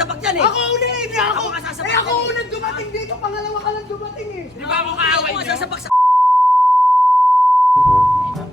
sasapak dyan eh. Ako una eh, hindi ako. Ako nga sasapak Eh ako dyan eh. unang dumating dito, pangalawa ka lang dumating eh. Di ba ako kaaway Ako nga nyo? sasapak sa...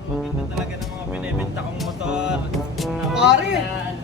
Ganda talaga ng mga binibenta kong motor. Pare,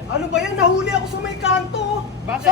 ano ba yan? Nahuli ako sa may kanto. Oh. Bakit?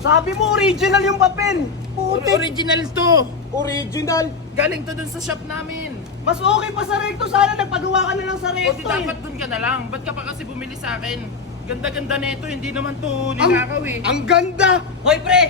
Sabi mo original yung papel. Putik. Original to. Original. Galing to dun sa shop namin. Mas okay pa sa recto. Sana nagpagawa ka na lang sa O di recto eh. dapat dun ka na lang. Ba't ka pa kasi bumili sa akin? Ganda-ganda na ito. Hindi naman to ninakaw eh. Ang ganda. Hoy pre!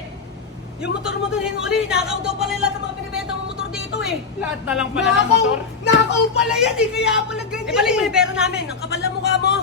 Yung motor mo dun hinuli, nakaw daw pala lahat ng mga binibenta mong motor dito eh. Lahat na lang pala ng motor. Nakaw pala yan eh. Kaya pala ganyan Eh balik mo yung pera namin, ang kapal na mukha mo.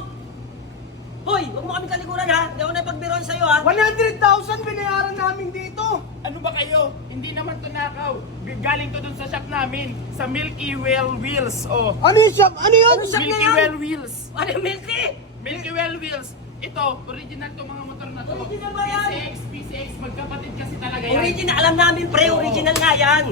Hoy, huwag mo kami talikuran ha. Hindi ako napagbiroan sa'yo ha. 100,000 binayaran namin dito. Ano ba kayo? Hindi naman to nakaw. Galing to dun sa shop namin. Sa Milky Well Wheels. Oh. Ano yung shop? Ano yun? Ano shop na Milky yan? Well Wheels. Ano yung milky? Milky Well Wheels. Ito, original to mga motor na to. Original ba yan? PCX, magkapatid kasi talaga yan. Original, alam namin pre, Oo. original nga yan.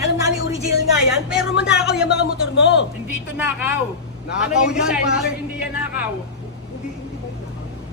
Alam namin original nga yan, pero manakaw yung mga motor mo. Hindi ito nakaw. Nakaw Ano yung yan, design? pare. Hindi yan nakaw. Hindi ba?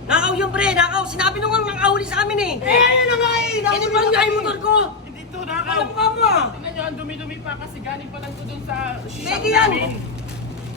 Nakaw yung pre, nakaw. Sinabi nung nga nakahuli sa amin eh. Eh, ayun na nga eh. Hindi pa nga yung motor ko. Hindi ito nakaw. Ano pa mo ah? Tingnan nyo, ang dumi-dumi pa kasi galing pa lang to dun sa shop Pwede yan. namin.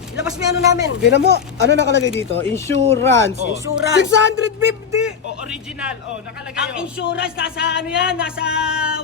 Ilabas mo yung ano namin. Tignan mo, ano nakalagay dito? Insurance. Oh. Insurance. 650. O, original. O, nakalagay Ang o. insurance, nasa ano yan, nasa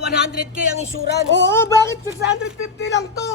100k ang insurance. Oo, bakit 650 lang to?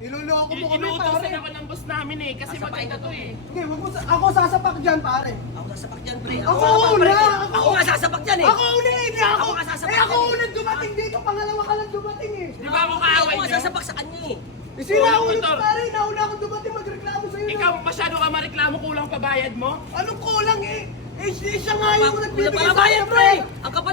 Niloloko mo kami, Inuutosan pare. ako ng boss namin eh, kasi Sasapakin maganda ko. to eh. Hindi, ako sasapak dyan, pare. Ako sasapak dyan, pre. Ako sasapak, pre. una, Ako nga sasapak dyan eh. Ako una eh, hindi ako. Ako nga sasapak Eh ako dyan eh. unang dumating dito, pangalawa ka lang dumating eh. Di ba ako kaaway Ako nga nyo? sasapak sa kanya eh. Eh sila Oo, unang motor. pare, nauna ako dumating magreklamo sa'yo. na- Ikaw, masyado ka mareklamo, kulang pa bayad mo? Anong kulang eh? Eh siya nga yung nagbibigay Wala sa bayad, akin, pre. Ang kapal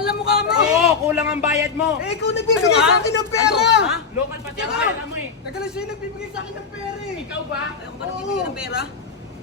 na mukha mo. Oo, kulang ang bayad mo. Eh ikaw nagbibigay Ano, sa ha? akin ng pera. Ano, ha? Local pati ang Teka. pera mo eh. Teka lang, siya yung nagbibigay sa akin ng pera eh. Ikaw ba? Ayaw ko ba nagbibigay ng pera?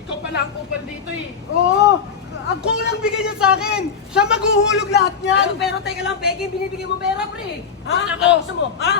Ikaw pala ang kupal dito eh. Oo, ang kulang bigay niya sa akin. Siya maghuhulog lahat niyan. Pero teka lang, Peggy, binibigay mo pera, pre. Ha? Ako. Ano gusto mo? Ha?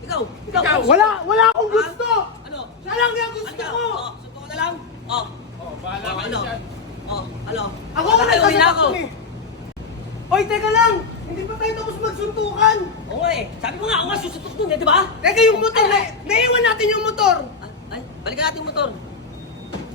Ikaw. Ikaw. Wala akong Ha? gusto. Ano? Siya lang yung gusto Ano? ko. Oh, sunto ko na lang. Oh. Oh, bahala Oh, kayo ano? dyan. Oh, ano? Ako Baka ang kayo, uwi na ako. nagsasapak eh. Oy, teka lang. Hindi pa tayo tapos magsuntukan. Oo nga eh. Sabi ko nga, ako nga susutok dun eh, di ba? Teka, yung motor, naiwan natin yung motor. Ay, balikan natin yung motor.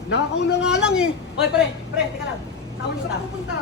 Nakaw na nga lang eh. Hoy, pre, teka lang. Saan Saan kita? pupunta?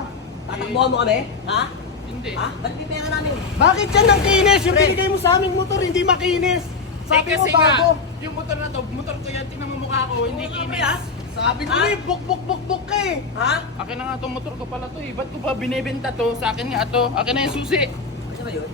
Tatakbuhan mo kami? Ha? Hindi. Ha? Balik yung pera namin. Bakit yan ang kinis? Yung Pre. binigay mo sa aming motor, hindi makinis. Sabi Eh, mo kasi bago. nga, yung motor na to, motor ko yan, tingnan mo mukha ko, hindi Oo nga, pre, kinis. ha? Sabi ko Ha? eh, buk ka eh. Ha? Akin na nga itong motor ko pala to eh. Ba't ko pa binibenta to? Sa akin nga to. Akin na yung susi. Ano ba yun?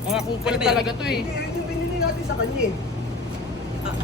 Mga kupal Ano ba yun? talaga to eh. Hindi, yung binili natin sa kanya eh. Ah,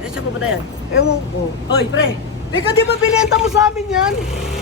eh, saan pupunta yan? Ewan ko. Hoy, pre! Teka, di ba binenta mo sa amin yan?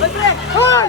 Hoy, pre! Hoy!